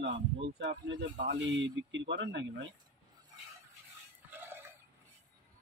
বলছিলাম, বলছে আপনি যে বালি বিক্রি করেন নাকি ভাই?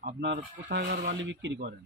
আপনার কোথাকার বালি বিক্রি করেন?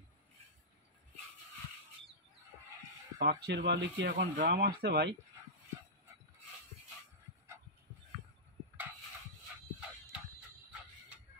পাকশির বালি কি এখন ড্রাম আসছে ভাই?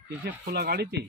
কিসে, খোলা গাড়িতে?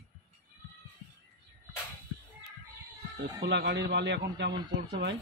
তো খোলা গাড়ির বালি এখন কেমন পড়ছে ভাই?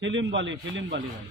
ফিল্ম বালি ভাই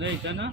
নেই, তাই না?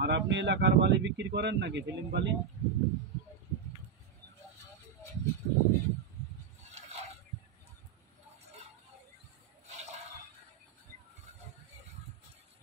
আর আপনি এলাকার বালি বিক্রি করেন নাকি, ফিল্ম বালি?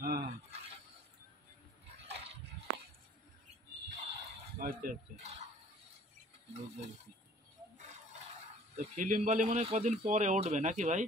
হ্যাঁ, আচ্ছা আচ্ছা, বুঝতে পেরেছি। তো ফিল্ম বালি মনে হয় কদিন পরে উঠবে নাকি ভাই?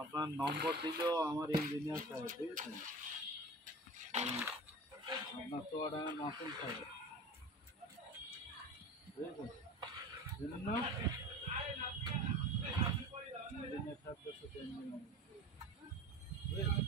আপনার নম্বর দিল আমার ইঞ্জিনিয়ার সাহেব, বুঝেছেন? আপনার চুয়াডাঙ্গার মাসুম সাহেব, বুঝেছেন? জানেন না? ইঞ্জিনিয়ার সাহেবের সাথে ইঞ্জিনিয়ার, বুঝেছেন?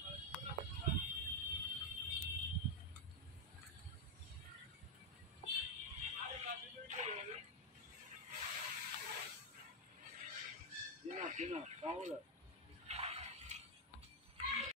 জি না, তাহলে